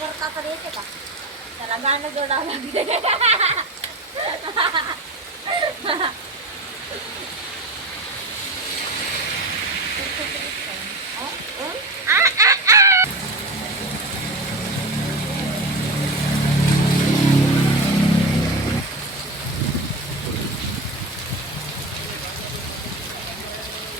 करता तर येते का? त्याला गाणं जोडावं लागते.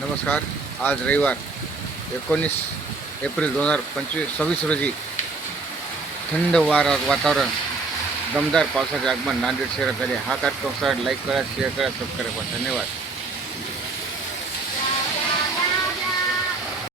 नमस्कार. आज रविवार 19 एप्रिल 2026 रोजी थंड वातावरण, दमदार पावसाचे आगमन नांदेड शहरात झाले. हा कार्यक्रम लाईक करा, शेअर करा, सबस्क्राईब करा. धन्यवाद.